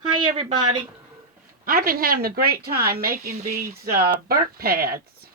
Hi everybody. I've been having a great time making these Burp pads.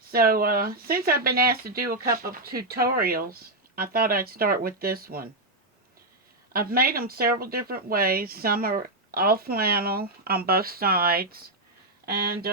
So since I've been asked to do a couple of tutorials, I thought I'd start with this one. I've made them several different ways. Some are all flannel on both sides, and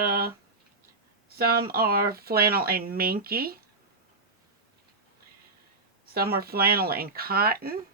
some are flannel and minky. Some are flannel and cotton.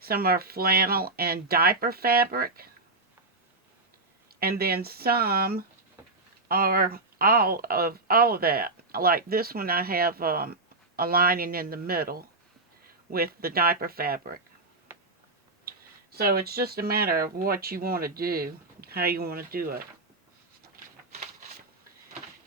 Some are flannel and diaper fabric. And then some are all of that. Like this one, I have a lining in the middle with the diaper fabric. So it's just a matter of what you want to do, how you want to do it.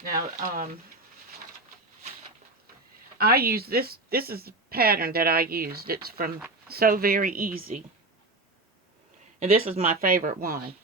Now, I use this. This is the pattern that I used. It's from Sewveryeasy, and this is my favorite one.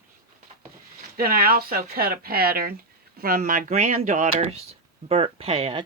Then I also cut a pattern from my granddaughter's Burp pad.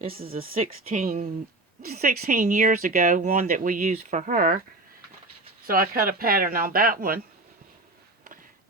This is a 16 years ago one that we used for her. So I cut a pattern on that one.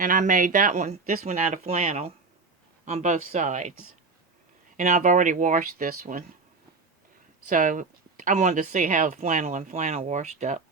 And I made this one out of flannel on both sides. And I've already washed this one. So I wanted to see how the flannel and flannel washed up.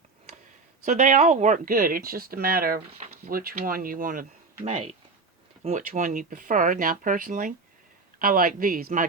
So they all work good. It's just a matter of which one you want to make and which one you prefer. Now personally, I like these. My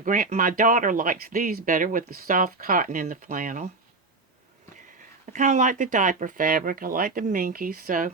daughter likes these better with the soft cotton and the flannel. I kind of like the diaper fabric. I like the minky, so,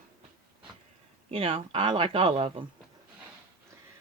you know, I like all of them.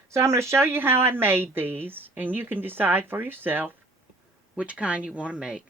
So I'm going to show you how I made these, and you can decide for yourself which kind you want to make.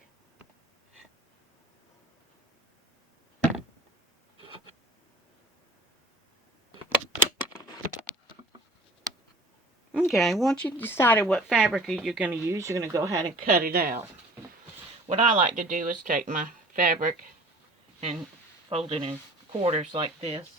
Okay, once you've decided what fabric you're going to use, you're going to go ahead and cut it out. What I like to do is take my fabric and fold it in quarters like this.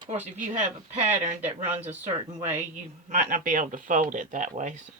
Of course, if you have a pattern that runs a certain way, you might not be able to fold it that way. So,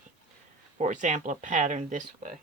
for example, a pattern this way,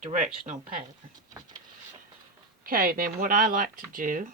directional pattern. Okay, then what I like to do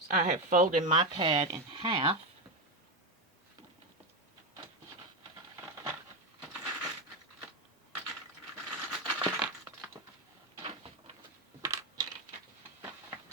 is I have folded my pad in half.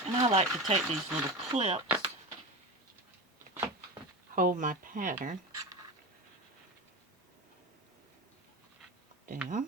And I like to take these little clips, hold my pattern down.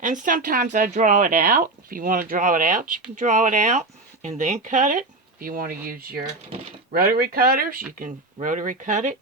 And sometimes I draw it out. If you want to draw it out, you can draw it out and then cut it. If you want to use your rotary cutters, you can rotary cut it.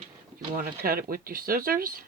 If you want to cut it with your scissors,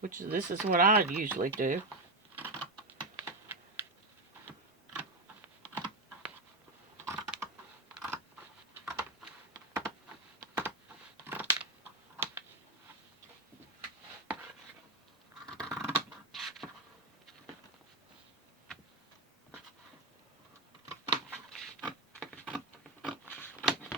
which this is what I usually do.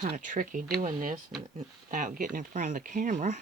Kind of tricky doing this without getting in front of the camera,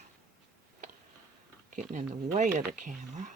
getting in the way of the camera.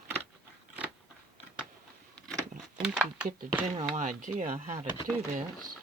But I think you get the general idea of how to do this.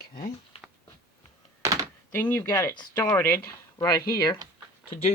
Okay. Then you've got it started right here to do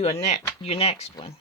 your next one.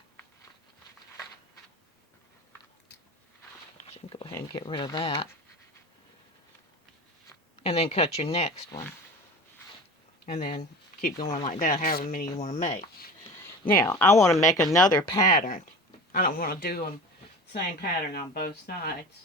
So go ahead and get rid of that. And then cut your next one. And then keep going like that, however many you want to make. Now, I want to make another pattern. I don't want to do the same pattern on both sides.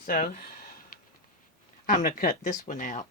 So, I'm going to cut this one out.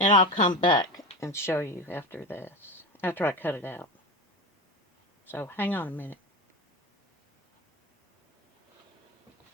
And I'll come back and show you after this, after I cut it out. So, hang on a minute.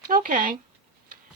Okay.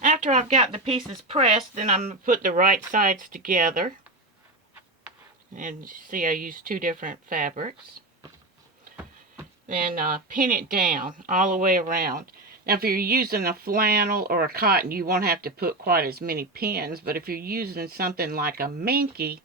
After I've got the pieces pressed, then I'm going to put the right sides together. And you see I used 2 different fabrics. Then pin it down all the way around. Now if you're using a flannel or a cotton, you won't have to put quite as many pins, but if you're using something like a minky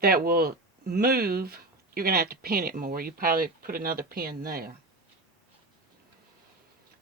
that will move, you're going to have to pin it more. You probably put another pin there.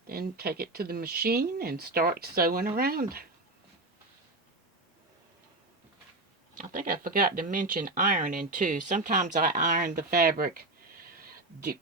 Then take it to the machine and start sewing around. I think I forgot to mention ironing too. Sometimes I iron the fabric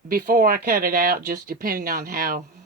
before I cut it out, just depending on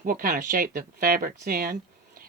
what kind of shape the fabric's in.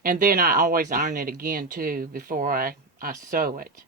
And then I always iron it again too before I sew it.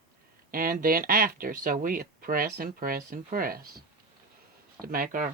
And then after. So we press and press and press to make our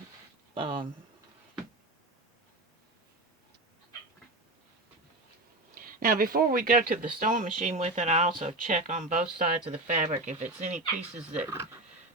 Now before we go to the sewing machine with it, I also check on both sides of the fabric if it's any pieces that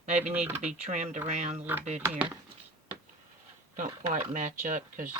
maybe need to be trimmed around a little bit here. Don't quite match up because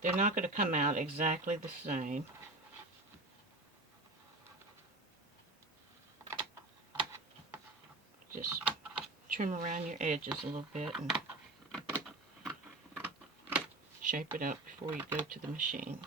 they're not going to come out exactly the same. Just trim around your edges a little bit and shape it up before you go to the machine.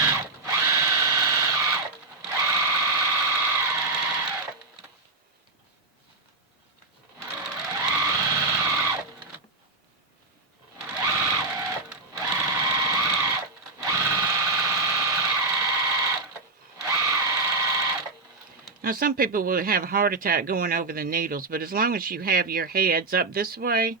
Now some people will have a heart attack going over the needles, but as long as you have your heads up this way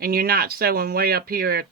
and you're not sewing way up here,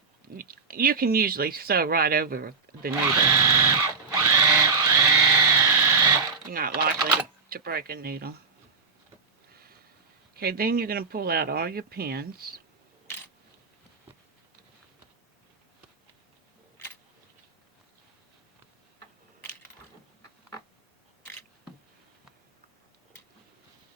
you can usually sew right over the needle. You're not likely to break a needle. Okay, then you're going to pull out all your pins.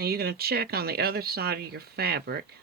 And you're going to check on the other side of your fabric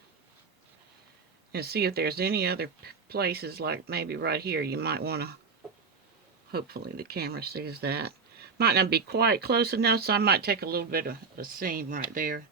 and see if there's any other places, like maybe right here. You might want to, hopefully the camera sees that. Might not be quite close enough, so I might take a little bit of a seam right there.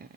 Okay.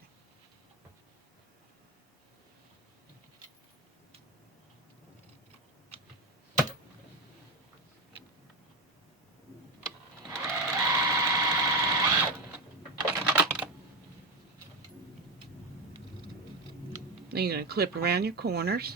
Then you're going to clip around your corners.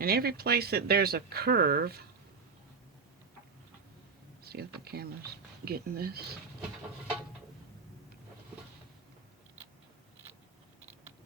And every place that there's a curve, see if the camera's getting this.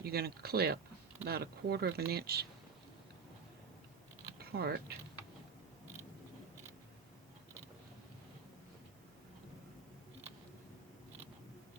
You're going to clip about 1/4 of an inch apart.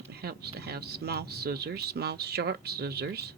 It helps to have small scissors, small sharp scissors.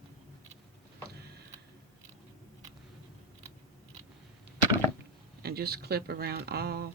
And just clip around all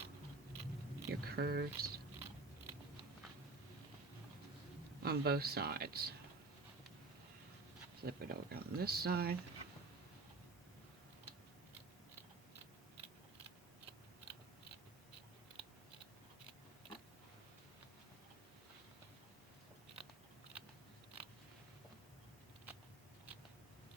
your curves on both sides. Flip it over on this side.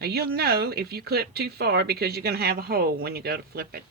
Now you'll know if you clip too far because you're going to have a hole when you go to flip it.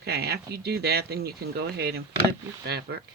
Okay, after you do that, then you can go ahead and flip your fabric.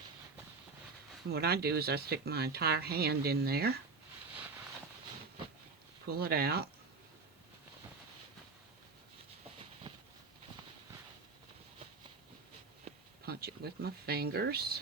And what I do is I stick my entire hand in there, pull it out, punch it with my fingers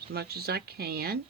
as much as I can.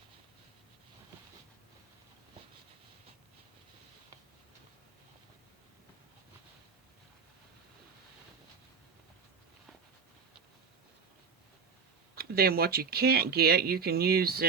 Then what you can't get, you can use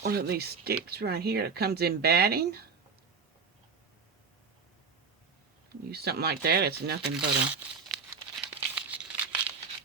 one of these sticks right here that comes in batting. Use something like that. It's nothing but a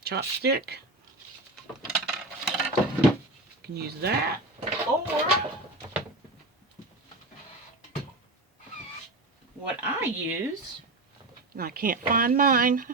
chopstick. You can use that, or what I use, and I can't find mine.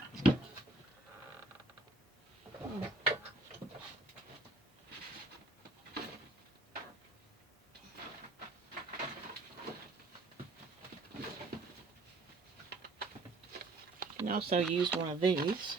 You can also use one of these.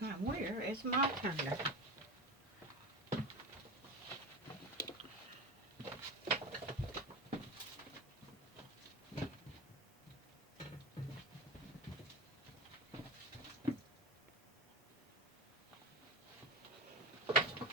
Now, where is my turner?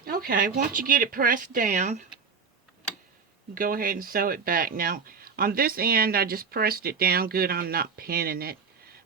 Okay, once you get it pressed down, go ahead and sew it back. Now, on this end, I just pressed it down good. I'm not pinning it.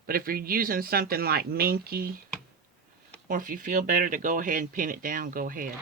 But if you're using something like Minky, or if you feel better to go ahead and pin it down, go ahead.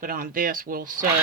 But on this, we'll sew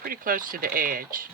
pretty close to the edge.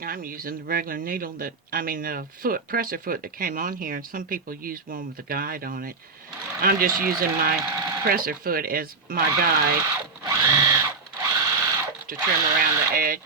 I'm using the regular needle that, the presser foot that came on here, and some people use one with a guide on it. I'm just using my presser foot as my guide to trim around the edge.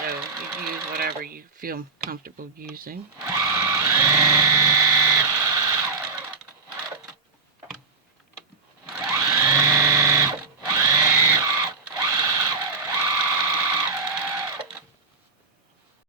So you use whatever you feel comfortable using.